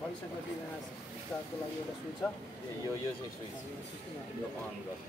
भइसकेपछि यहाँ स्टार्टको लागि एउटा स्विच छ यो चाहिँ स्विच यो अन गर्छ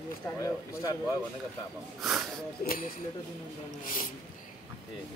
यो स्टार्ट भयो भनेको स्टार्ट अब त्यसले लेटर दिनुहुन्छ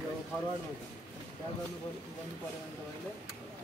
यो फरवर्डमा छ त्यहाँ गर्नु पऱ्यो भने तपाईँले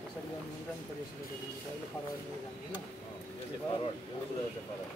यसरी गर्नुहुन्छ नि प्रेस लेटर दिनुहुन्छ अहिले फरवर्डमा जानु होइन फरवर्ड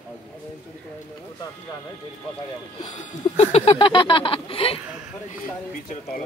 अब एकचोटि अहिले उता जानु है फेरि पछाडि आउँछ पिछे तल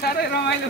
साह्रै रमाइलो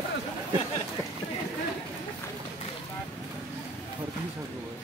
फर्किसक्नु भयो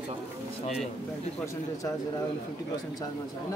ब्याट्री पर्सेन्टेज चार्जर अहिले 50% चार्जमा छ होइन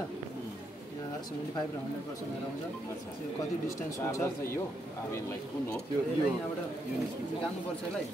यहाँ 75 र 100% आउँछ कति डिस्टेन्सको छ यहाँबाट निकाल्नुपर्छ यसलाई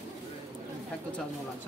ठ्याक्क चार्जमा लाग्छ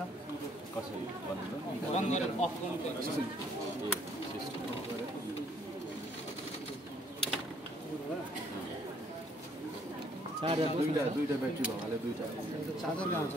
चार्जर दुईटा ब्याट्री भएकोले दुईटा चार्जर आउँछ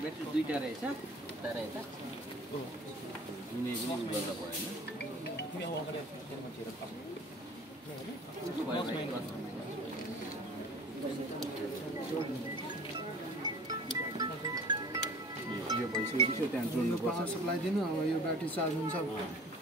ब्याट्री दुईटा रहेछ यो भइसकेपछि त्यहाँ जोड्नु पावर सप्लाई दिनु अब यो ब्याट्री चार्ज हुन्छ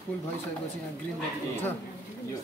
फुल भइसकेपछि यहाँ ग्रिन बत्ती हुन्छ यो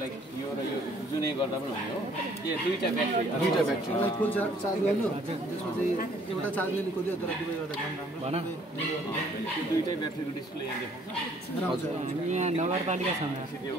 लाइक यो र यो जुनै गर्दा पनि हुने हो यो दुईटा ब्याट्री यसलाई फुल चार्ज गर्नु त्यसपछि एउटा चार्ज लिनु खोज्यो तर दुवै गर्दा झन् राम्रो त्यो दुईटै ब्याट्रीको डिस्प्ले यहाँ देखाउँछ यहाँ नगरपालिका छ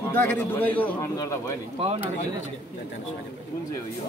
कुद्दाखेरि दुवैको अन गर्दा भयो नि कुन चाहिँ हो यो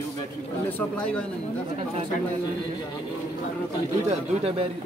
यो ब्याट्री यसले सप्लाई गरेन नि दुईटा ब्याट्री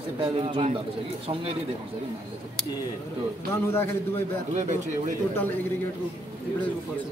चाहिँ प्यारेलल जोइन भएको छ कि सँगै नै देखाउँछ कि उनीहरूले त्यो रन हुँदाखेरि दुवै ब्याट्री एउटै टोटल एग्रिगेट रूप एउटै रूप पर्छ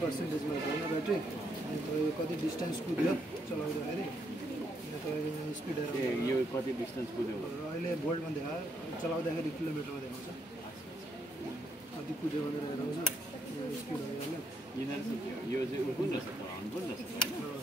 पर्सेन्टेजमा छैन ब्याट्री अनि तपाईँ कति डिस्टेन्स कुद्यो चलाउँदाखेरि तपाईँको स्पिडहरू यो कति डिस्टेन्स कुद्यो अहिले भोल्टमा देखायो चलाउँदाखेरि किलोमिटरमा देखाउँछ कति कुद्यो भनेर हेराउँछ स्पिडहरू यिनीहरू यो चाहिँ कुन रहेछ हर्न कुन रहेछ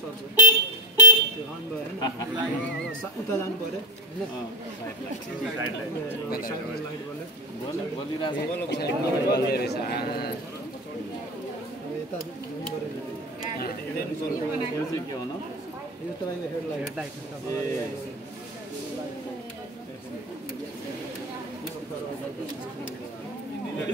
सर्च त्यो हर्न भयो होइन उता जानु पऱ्यो होइन लाइट यता जानु पऱ्यो यो चाहिँ के हो न यो तपाईँको हेडलाइट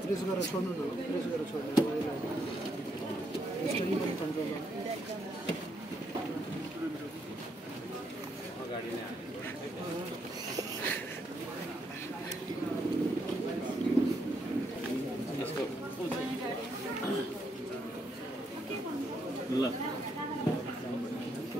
प्रेस गरेर छोड्नु न प्रेस गरेर छोड्नु यसको पनि कन्ट्रोल अगाडि नै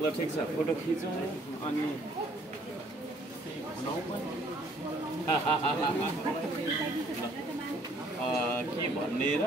ल ठिक छ फोटो खिचौँ अनि के भन्ने र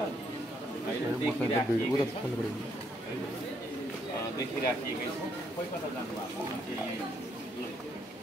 देखिराखिएकै छ कोही कता जानुभएको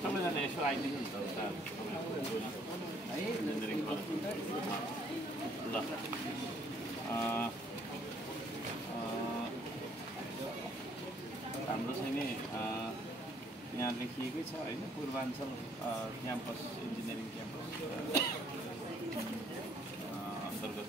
सबैजना यसो आइदिनु नि त उता इन्जिनियरिङ कलेज ल हाम्रो चाहिँ नि यहाँ लेखिएकै छ होइन पूर्वाञ्चल क्याम्पस इन्जिनियरिङ क्याम्पस अन्तर्गत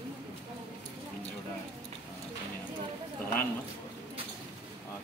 एउटा चाहिँ हाम्रो धरानमा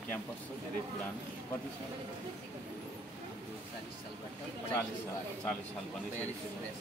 क्याम्पस छ धेरै पुरानो कति साल 40 साल पनि 42 वर्ष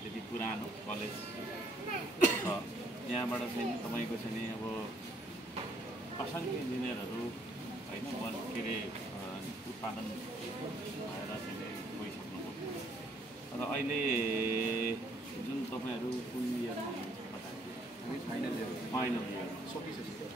त्यति पुरानो कलेज छ त्यहाँबाट चाहिँ तपाईँको चाहिँ नि अब असङ्ख्य इन्जिनियरहरू होइन के अरे उत्पादन भएर चाहिँ गइसक्नुभयो र अहिले जुन तपाईँहरू कुन इयरमा हुनुहुन्छ फाइनल इयर सकिसक्यो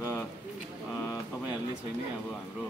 र तपाईँहरूले चाहिँ नि अब हाम्रो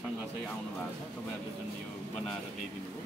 सँग चाहिँ आउनु भएको छ तपाईँहरूले जुन यो बनाएर ल्याइदिनु भयो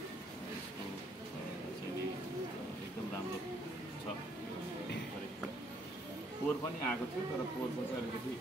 यसको चाहिँ नि एकदम राम्रो छ पोहोर पनि आएको थियो तर पोहोरको चाहिँ अलिकति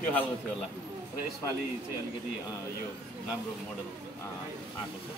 त्यो खालको थियो होला र यसपालि चाहिँ अलिकति यो राम्रो मोडल आएको छ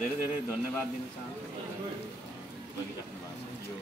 धेरै धेरै धन्यवाद दिन चाहन्छु गरिराख्नु भएको छ यो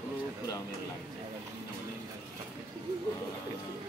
ठुलो कुरा हो मेरो लागि चाहिँ किनभने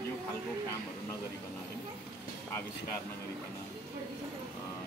यो खालको कामहरू नगरिकन होइन आविष्कार नगरिकन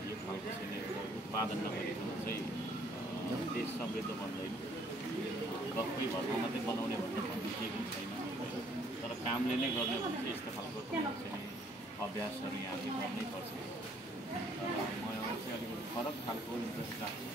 यो खालको चाहिँ एउटा उत्पादन नगरिकन चाहिँ देश समृद्ध बन्दैन गफै भरमा मात्रै बनाउने भन्ने केही पनि छैन तर कामले नै गर्ने भने चाहिँ यस्तो खालको चाहिँ अभ्यासहरू यहाँले गर्नै पर्छ म चाहिँ अलिकति फरक खालको इन्ट्रेस्ट राख्छु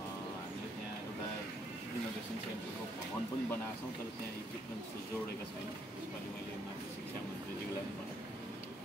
हामीले त्यहाँ एउटा इनोभेसन सेन्टरको भवन पनि बनाएको छौँ तर त्यहाँ इक्विपमेन्ट्स जोडेका छैन यसपालि मैले माथि शिक्षा मन्त्रीज्यूलाई पनि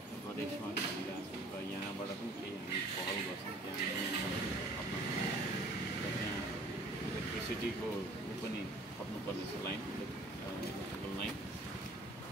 भने प्रदेशमा भनिरहेको छु र यहाँबाट पनि केही हामी पहल गर्छौँ त्यहाँ इलेक्ट्रिसिटीको पनि थप्नुपर्ने छ लाइन इलेक्ट्रिकल लाइन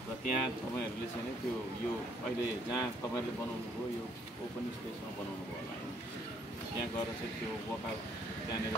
र त्यहाँ तपाईँहरूले चाहिँ नि त्यो यो अहिले जहाँ तपाईँहरूले बनाउनु भयो यो ओपन स्पेसमा बनाउनु भयो होला त्यहाँ गएर चाहिँ त्यो वर्कआउट त्यहाँनिर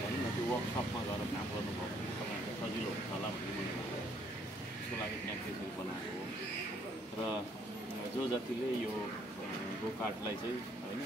भनौँ न त्यो वर्कसपमा गएर काम गर्नुभयो भने तपाईँहरूलाई सजिलो हुन्छ होला भन्ने मैले त्यसको लागि त्यहाँ त्यसरी बनाएको हो र जो जतिले यो गो कार्टलाई चाहिँ होइन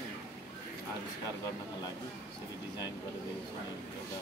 आविष्कार गर्नका लागि यसरी डिजाइन गरेर एउटा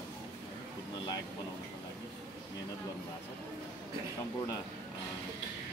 कुद्न लायक बनाउनका लागि मेहनत गर्नुभएको छ सम्पूर्ण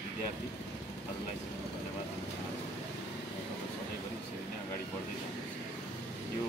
विद्यार्थीहरूलाई चाहिँ म धन्यवाद दिन चाहन्छु तपाईँ सधैँभरि यसरी नै अगाडि बढ्दै जानुहोस् यो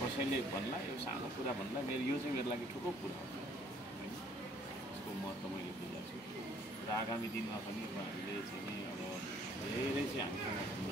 कसैले भन्ला यो सानो कुरा भन्ला यो चाहिँ मेरो लागि ठुलो कुरा हो होइन यसको महत्त्व मैले बुझाएको छु र आगामी दिनमा पनि अब हामीले चाहिँ नि अब धेरै चाहिँ हामीसँग हुन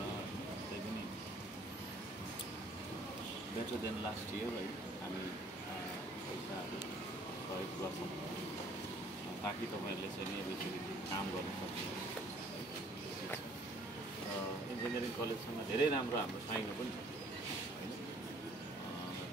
चाहिँ पनि बेटर देन लास्ट इयर है हामी पैसाहरू प्रयोग गर्छौँ ताकि तपाईँहरूले चाहिँ नि अब यसरी काम गर्न सक्नुहुन्छ इन्जिनियरिङ कलेजसँग धेरै राम्रो हाम्रो साइनो पनि छ होइन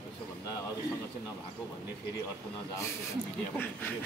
त्यसोभन्दा अरूसँग चाहिँ नभएको भन्ने फेरि अर्थ नजाओस् त्यो मिडिया पनि त्यसले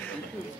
गर्दाखेरि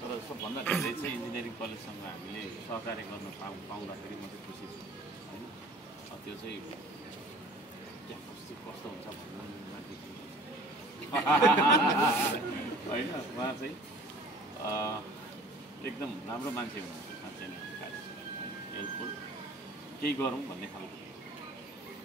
तर सबभन्दा धेरै चाहिँ इन्जिनियरिङ कलेजसँग हामीले सहकार्य गर्न पाउँदाखेरि म चाहिँ खुसी छु होइन त्यो चाहिँ क्याम्पस चाहिँ कस्तो हुन्छ भन्नु माथि होइन उहाँ चाहिँ एकदम राम्रो मान्छे हुनुहुन्छ साँच्चै नै हेल्पफुल केही गरौँ भन्ने खालको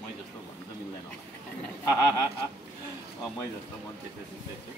मै जस्तो भन्न त मिल्दैन होला मै जस्तो मन त्यस्तै छु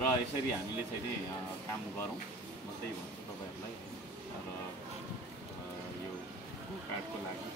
र यसरी हामीले चाहिँ नि काम गरौँ म त्यही भन्छु तपाईँहरूलाई र यो कार्डको लागि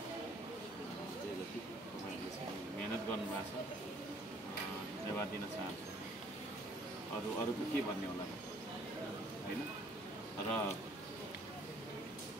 जे जति तपाईँहरूले चाहिँ मिहिनेत गर्नुभएको छ धन्यवाद दिन चाहन्छु अरू त के भन्ने होला होइन र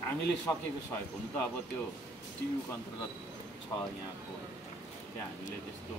हामीले सकेको सहयोग हुनु त अब त्यो टियुको अन्तर्गत छ यहाँको त्यहाँ हामीले त्यस्तो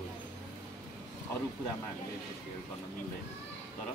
अरू कुरामा हामीले इन्टरफियर गर्न मिल्दैन तर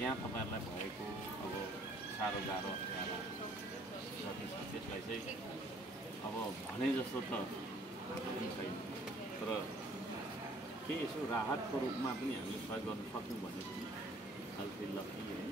यहाँ तपाईँहरूलाई भएको अब साह्रो गाह्रो अप्ठ्यारो जति छ त्यसलाई चाहिँ अब भने जस्तो त पनि छैन तर के यसो राहतको रूपमा पनि हामीले सहयोग गर्न सक्यौँ भने पनि अलिकति लकी होइन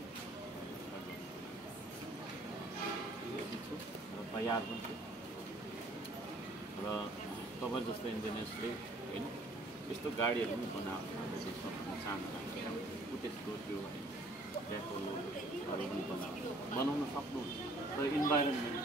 छु र तयार पनि छु र तपाईँ जस्तो इन्जिनियर्सले होइन यस्तो गाडीहरू पनि बनाएको देशमा भन्न चाहनुहुन्छ त्यसको त्यो ब्याकहोलहरू पनि बनाउन सक्नुहुन्छ र इन्भाइरोन्मेन्ट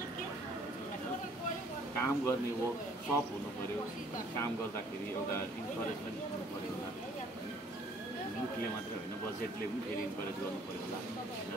काम गर्ने वर्कसप हुनु पऱ्यो काम गर्दाखेरि एउटा इन्करेजमेन्ट हुनु पऱ्यो होला मुखले मात्रै होइन बजेटले पनि फेरि इन्करेज गर्नु पऱ्यो होला होइन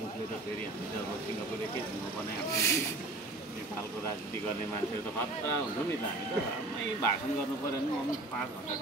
मुखले त फेरि हामी त अब सिङ्गापुर एकैछिनमा बनाइहाल्छौँ कि नेपालको राजनीति गर्ने मान्छेहरू त खतरा हुन्छौँ नि त हामी त आमै भाषण गर्नु पऱ्यो भने हामी 5 घन्टा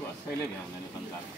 कसैले भ्याउँदैन संसारमा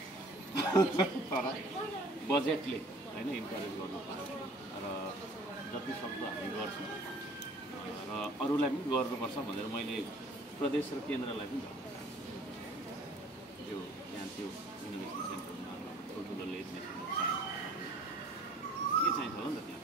तर बजेटले होइन इन्करेज गर्नु पर्छ र जति सक्दो हामी गर्छौँ र अरूलाई पनि गर्नुपर्छ भनेर मैले प्रदेश र केन्द्रलाई पनि भन्न चाहन्छु त्यो यहाँ त्यो इनोभेसन सेन्टरमा ठुल्ठुलो लेब मेसिनहरू चाहिन्छ के चाहिन्छ होला नि त त्यहाँ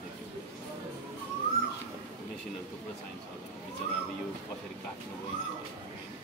मेसिनहरू थुप्रो चाहिन्छ होला बिचरा अब यो कसरी काट्नु भयो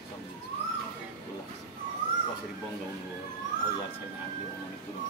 सम्झिन्छ लाग्छ कसरी बङ्गाउनु भयो औजार छैन आगले बनाउने कुरो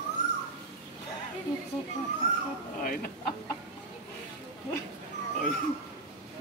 होइन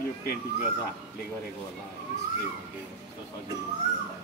यो पेन्टिङ गर्दा हातले गरेको होला स्प्रे हुन्थ्यो कस्तो सजिलो हुन्थ्यो होला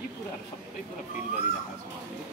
यी कुराहरू सबै कुरा फिल गरिरहेका छौँ हामीले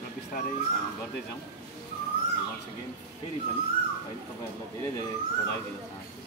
र बिस्तारै गर्दै जाउँ वन्स अगेन फेरि पनि है तपाईँहरूलाई धेरै धेरै बधाई दिन चाहन्छु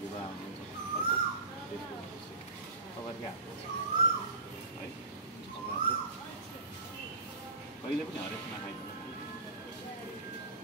विवाह हुनुहुन्छ अर्को देशको तपाईँहरूकै हातमा छ है तपाईँहरूले कहिले पनि हरेक नखाइदिनु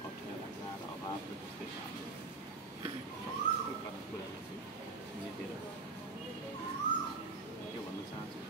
अप्ठ्यारो अभाव त्यस्तै छ सबै कुरालाई चाहिँ जितेर के भन्न चाहन्छु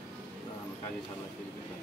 र हाम्रो काजी सरलाई फेरि पनि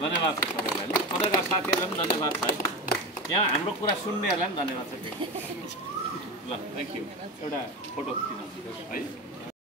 धन्यवाद छ सबैलाई पत्रकार साथीहरूलाई पनि धन्यवाद छ है यहाँ हाम्रो कुरा सुन्नेहरूलाई पनि धन्यवाद छ ल थ्याङ्क यू एउटा फोटो खिच्न है